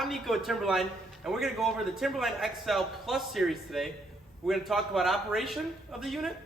I'm Nico at Timberline, and we're going to go over the Timberline XL Plus series today. We're going to talk about operation of the unit,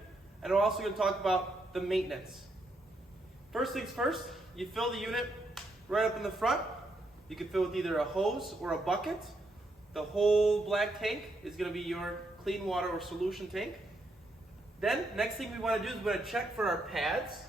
and we're also going to talk about the maintenance. First things first, you fill the unit right up in the front. You can fill with either a hose or a bucket. The whole black tank is going to be your clean water or solution tank. Then, next thing we want to do is we're going to check for our pads.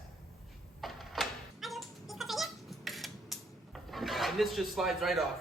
And this just slides right off.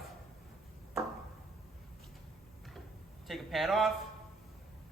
Take a pad off,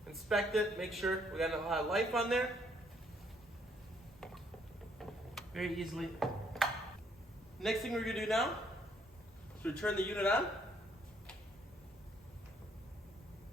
inspect it, make sure we got a lot of life on there. Very easily. Next thing we're going to do now is turn the unit on.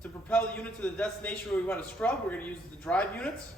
To propel the unit to the destination where we want to scrub, we're going to use the drive units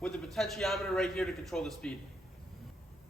with the potentiometer right here to control the speed.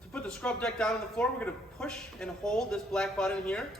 To put the scrub deck down on the floor, we're going to push and hold this black button here.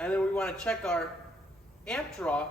And then we want to check our amp draw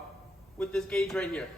with this gauge right here.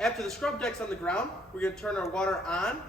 After the scrub deck's on the ground, we're going to turn our water on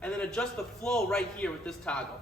and then adjust the flow right here with this toggle.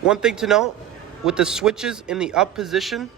One thing to note, with the switches in the up position,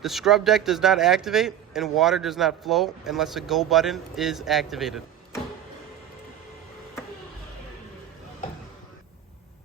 the scrub deck does not activate and water does not flow unless the go button is activated.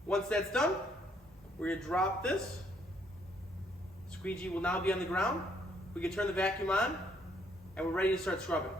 Once that's done, we're going to drop this. Squeegee will now be on the ground. We can turn the vacuum on and we're ready to start scrubbing.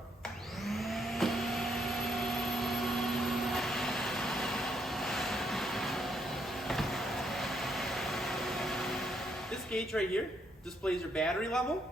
This gauge right here displays your battery level.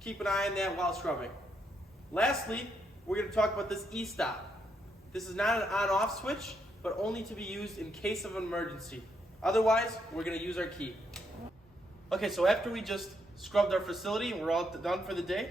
Keep an eye on that while scrubbing. Lastly, we're going to talk about this e-stop. This is not an on-off switch, but only to be used in case of an emergency. Otherwise, we're going to use our key. Okay, so after we just scrubbed our facility and we're all done for the day,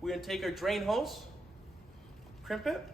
we're going to take our drain hose, crimp it,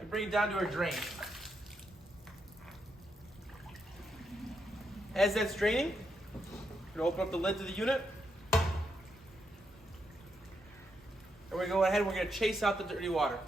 and bring it down to our drain. As that's draining, we're going to open up the lid to the unit. And we're going to go ahead and we're going to chase out the dirty water.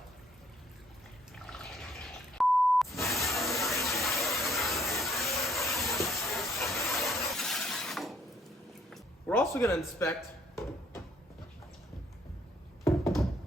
We're also going to inspect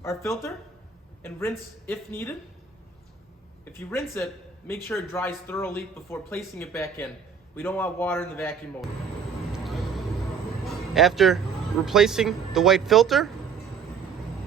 our filter and rinse if needed. If you rinse it, make sure it dries thoroughly before placing it back in. We don't want water in the vacuum motor. After replacing the white filter,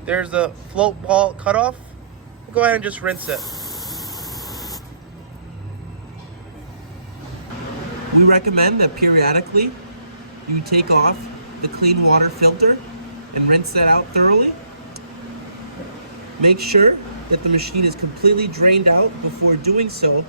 there's the float ball cutoff. Go ahead and just rinse it. We recommend that periodically you take off the clean water filter and rinse that out thoroughly. Make sure that the machine is completely drained out before doing so.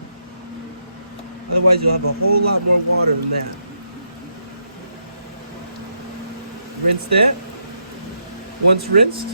Otherwise, you'll have a whole lot more water than that. Rinse that. Once rinsed,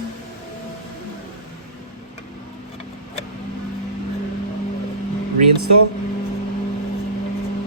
reinstall.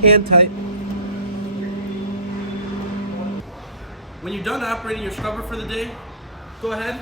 Hand tight. When you're done operating your scrubber for the day, go ahead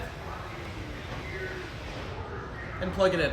and plug it in.